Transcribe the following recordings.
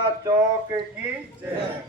खटाना चौक की जय।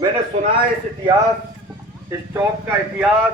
मैंने सुना है इस चौक का इतिहास।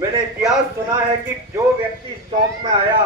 मैंने इतिहास सुना है कि जो व्यक्ति इस चौक में आया,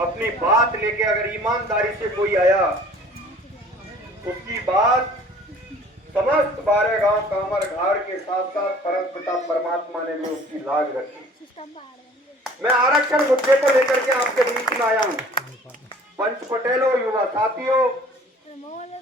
अपनी बात लेके, अगर ईमानदारी से कोई आया, उसकी बात समस्त 12 गांव कामर घाट के साथ साथ परम पिता परमात्मा ने भी उसकी लाज रखी। मैं आरक्षण मुद्दे को लेकर के आपके बीच में आया हूँ। पंच पटेलों, युवा साथियों,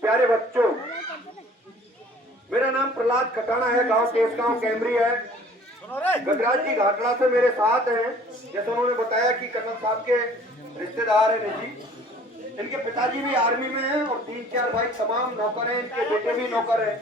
प्यारे बच्चों, मेरा नाम प्रहलाद खटाना है, गांव केसगांव कैमरी है। गजराज जी घाटला से मेरे साथ हैं। जैसे उन्होंने बताया कि कर्नल साहब के रिश्तेदार हैं निजी, इनके पिताजी भी आर्मी में हैं और 3-4 भाई तमाम नौकर हैं, इनके बेटे भी नौकर हैं।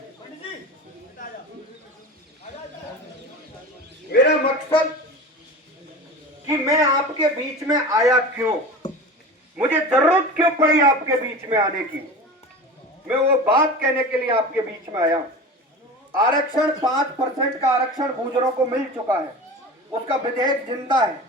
मेरा मकसद कि मैं आपके बीच में आया क्यों, मुझे जरूरत क्यों पड़ी आपके बीच में आने की, मैं वो बात कहने के लिए आपके बीच में आया हूं। आरक्षण 5% का आरक्षण गुर्जरों को मिल चुका है, उसका विधेयक जिंदा है,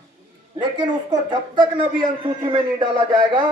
लेकिन उसको जब तक नवी अनुसूची में नहीं डाला जाएगा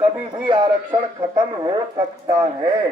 कभी भी आरक्षण खत्म हो सकता है।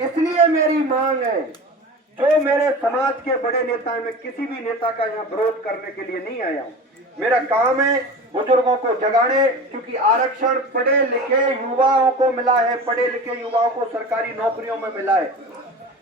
इसलिए मेरी मांग है, जो मेरे समाज के बड़े नेता हैं, मैं किसी भी नेता का यहाँ विरोध करने के लिए नहीं आया हूँ। मेरा काम है बुजुर्गों को जगाने, क्योंकि आरक्षण पढ़े लिखे युवाओं को मिला है, पढ़े लिखे युवाओं को सरकारी नौकरियों में मिला है।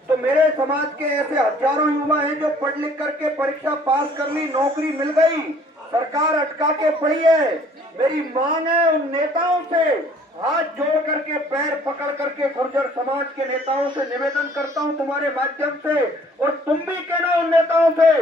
तो मेरे समाज के ऐसे हजारों युवा हैं जो पढ़ लिख करके परीक्षा पास कर ली, नौकरी मिल गई, सरकार अटका के पड़ी है। मेरी मांग है उन नेताओं से, हाथ जोड़ करके पैर पकड़ करके गुर्जर समाज के नेताओं से निवेदन करता हूं तुम्हारे माध्यम से, और तुम भी कहना उन नेताओं से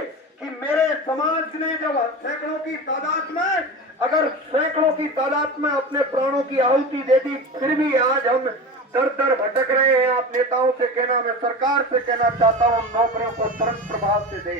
कि मेरे समाज ने जब सैकड़ों की तादाद में, अगर सैकड़ों की तादाद में अपने प्राणों की आहुति दे दी, फिर भी आज हम दर दर भटक रहे हैं। आप नेताओं से कहना, मैं सरकार से कहना चाहता हूं, नौकरियों को तुरंत प्रभाव से दे।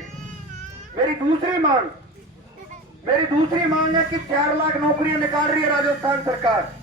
मेरी दूसरी मांग है कि 4 लाख नौकरियां निकाल रही है राजस्थान सरकार,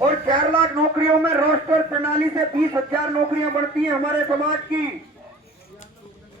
और 4 लाख नौकरियों में रोस्टर प्रणाली से 20,000 नौकरियां बढ़ती हैं हमारे समाज की।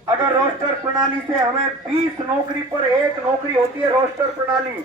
अगर रोस्टर प्रणाली से हमें 20 नौकरी पर 1 नौकरी होती है रोस्टर प्रणाली,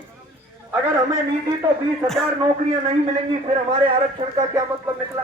अगर हमें नहीं दी तो 20,000 नौकरियां नहीं मिलेंगी, फिर हमारे आरक्षण का क्या मतलब निकला।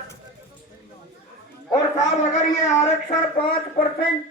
और साहब, अगर ये आरक्षण 5%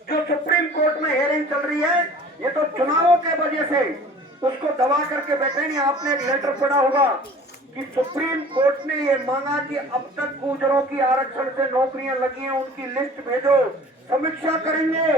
जो सुप्रीम कोर्ट में हियरिंग चल रही है, ये तो चुनावों के वजह से उसको दबा करके बैठे नहीं। आपने एक लेटर पढ़ा होगा कि सुप्रीम कोर्ट ने ये मांगा कि अब तक गुर्जरों की आरक्षण से नौकरियां लगी हैं, उनकी लिस्ट भेजो, समीक्षा करेंगे,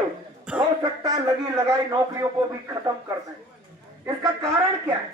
हो सकता है लगी लगाई नौकरियों को भी खत्म कर दें। इसका कारण क्या है?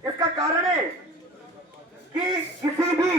इसका कारण है कि किसी भी,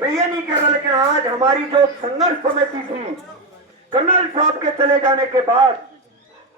मैं ये नहीं कह रहा, लेकिन आज हमारी जो संघर्ष समिति थी, कर्नल साहब के चले जाने के बाद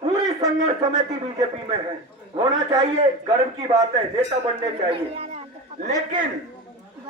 पूरी संघर्ष समिति बीजेपी में है। होना चाहिए, गर्व की बात है, नेता बनने चाहिए, लेकिन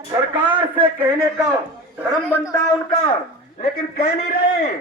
सरकार से कहने का धर्म बनता है उनका, लेकिन कह नहीं रहे।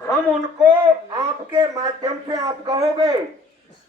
हम उनको आपके माध्यम से, आप कहोगे,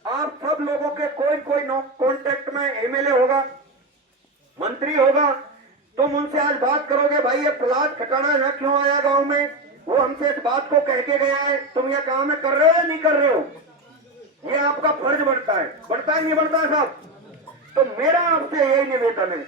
आप सब लोगों के कोई कॉन्टेक्ट में एमएलए होगा, मंत्री होगा, तुम उनसे आज बात करोगे, भाई ये प्रहलाद खटाना न क्यों आया गांव में, वो हमसे इस बात को कह के गया है, तुम ये काम में कर रहे हो या नहीं कर रहे हो? ये आपका फर्ज बनता है नहीं बनता साहब? तो मेरा आपसे यही निवेदन है,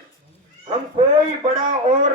हम कोई बड़ा और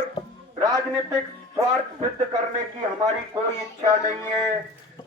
राजनीतिक स्वार्थ सिद्ध करने की हमारी कोई इच्छा नहीं है।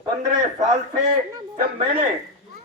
15 साल से जब मैंने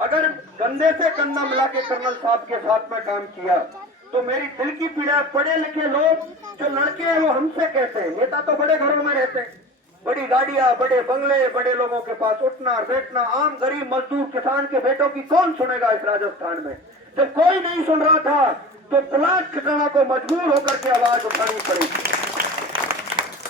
अगर कंधे से कंधा मिला के कर्नल साहब के साथ में काम किया, तो मेरी दिल की पीड़ा, पढ़े लिखे लोग जो लड़के हैं वो हमसे कहते हैं, नेता तो बड़े घरों में रहते हैं, बड़ी गाड़ियां, बड़े बंगले, बड़े लोगों के पास उठना बैठना, आम गरीब मजदूर किसान के बेटों की कौन सुनेगा इस राजस्थान में? जब कोई नहीं सुन रहा था तो प्रहलाद खटाना को मजबूर होकर के आवाज उठानी पड़ी।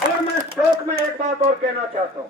और मैं शौक में एक बात और कहना चाहता हूं,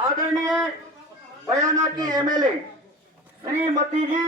आदरणीय बयाना की एमएलए श्रीमती जी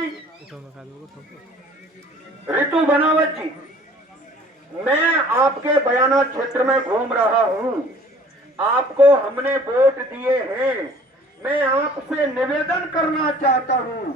ऋतु बनावत जी, मैं आपके बयाना क्षेत्र में घूम रहा हूं, आपको हमने वोट दिए हैं। मैं आपसे निवेदन करना चाहता हूं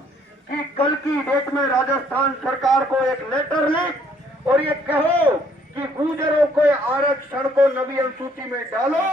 कि कल की डेट में राजस्थान सरकार को एक लेटर लिख और ये कहो कि गुर्जरों को आरक्षण को नवी अनुसूची में डालो,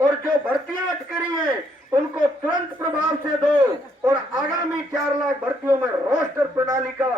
और जो भर्तियां अटकी है उनको तुरंत प्रभाव से दो, और आगामी 4 लाख भर्तियों में रोस्टर प्रणाली का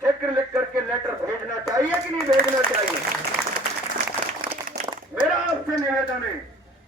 चेक लिख करके लेटर भेजना चाहिए कि नहीं भेजना चाहिए? मेरा आपसे निवेदन है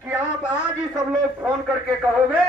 कि आप आज ही सब लोग फोन करके कहोगे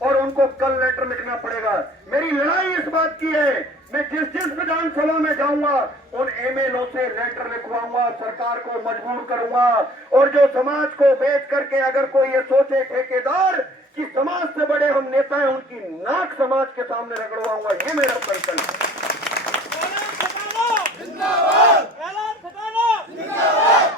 और उनको कल लेटर लिखना पड़ेगा। मेरी लड़ाई इस बात की है, मैं जिस विधानसभा में जाऊंगा उन एमएलओ से लेटर लिखवाऊंगा, सरकार को मजबूर करूंगा। और जो समाज को बेच करके अगर कोई ये सोचे ठेकेदार कि समाज से बड़े हम नेता हैं, उनकी नाक समाज के सामने रगड़वाऊंगा। ये मेरा संकल्प है।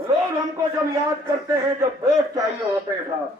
लोग हमको जब याद करते हैं जब वोट चाहिए होते हैं साहब,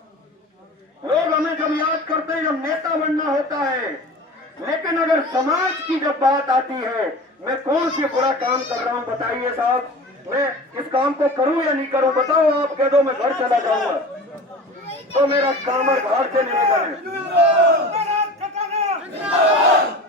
लोग हमें जब याद करते हैं जब नेता बनना होता है। लेकिन अगर समाज की जब बात आती है, मैं कौन सी बुरा काम कर रहा हूं बताइए साहब, मैं इस काम को करूं या नहीं करूं? बताओ, आप कह दो मैं घर चला जाऊंगा तो मेरा कामर घाट से निवेदन है,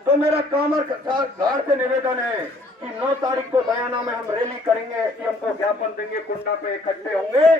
तो मेरा कामर घाट से निवेदन है कि 9 तारीख को बयाना में हम रैली करेंगे, एसडीएम को ज्ञापन देंगे, कुंडा पे इकट्ठे होंगे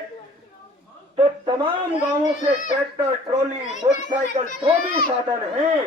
तो तमाम गांवों से ट्रैक्टर, ट्रॉली, मोटरसाइकिल जो भी साधन हैं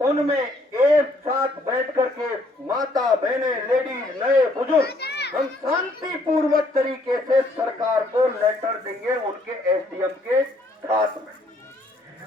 उनमें एक साथ बैठ करके माता, बहने, लेडीज, नए बुजुर्ग हम शांतिपूर्वक तरीके से सरकार को लेटर देंगे उनके एसडीएम के साथ में।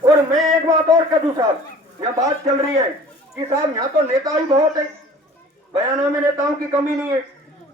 और मैं एक बात और कह दूं साहब, यह बात चल रही है कि साहब यहाँ तो नेता ही बहुत है, बयानों में नेताओं की कमी नहीं है।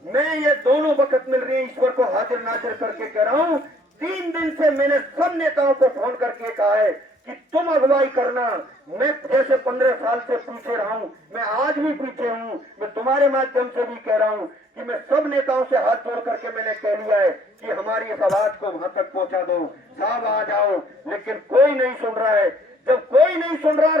मैं ये दोनों वक्त मिल रही है, ईश्वर को हाजिर नाजिर करके कह रहा हूं, 3 दिन से मैंने सब नेताओं को फोन करके कहा है कि तुम अगुवाई करना। मैं जैसे 15 साल से पीछे रहा हूं, मैं आज भी पीछे हूं। मैं तुम्हारे माध्यम से भी कह रहा हूं कि मैं सब नेताओं से हाथ जोड़ करके मैंने कह लिया है कि हमारी इस आवाज को वहां तक पहुंचा दो, साहब आ जाओ। लेकिन कोई नहीं सुन रहा है। जब कोई नहीं सुन रहा,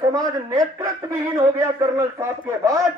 समाज नेतृत्व विहीन हो गया कर्नल साहब के बाद,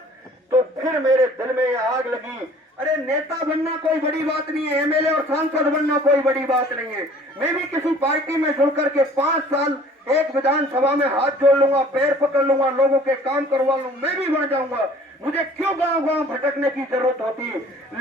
तो फिर मेरे दिल में ये आग लगी। अरे नेता बनना कोई बड़ी बात नहीं है, एमएलए और सांसद बनना कोई बड़ी बात नहीं है। मैं भी किसी पार्टी में जुड़ करके 5 साल एक विधानसभा में हाथ जोड़ लूंगा, पैर पकड़ लूंगा, लोगों के काम करवा लूंगा, मैं भी बन जाऊंगा। मुझे क्यों गांव-गांव भटकने की जरूरत होती?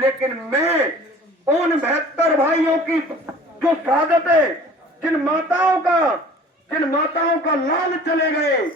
लेकिन मैं उन 72 भाइयों की जो शहादत है, जिन माताओं का लाल चले गए,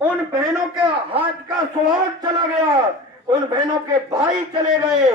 उन बहनों के हाथ का सुहाग चला गया, उन बहनों के भाई चले गए,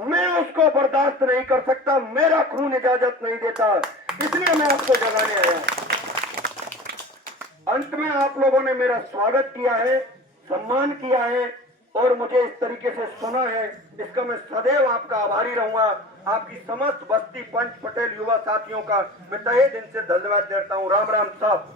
मैं उसको बर्दाश्त नहीं कर सकता। मेरा खून इजाजत नहीं देता, इसलिए मैं आपको जगाने आया। अंत में आप लोगों ने मेरा स्वागत किया है, सम्मान किया है और मुझे इस तरीके से सुना है, इसका मैं सदैव आपका आभारी रहूंगा। आपकी समस्त बस्ती पंच पटेल युवा साथियों का मैं तहे दिन से धन्यवाद देता हूं। राम राम साहब।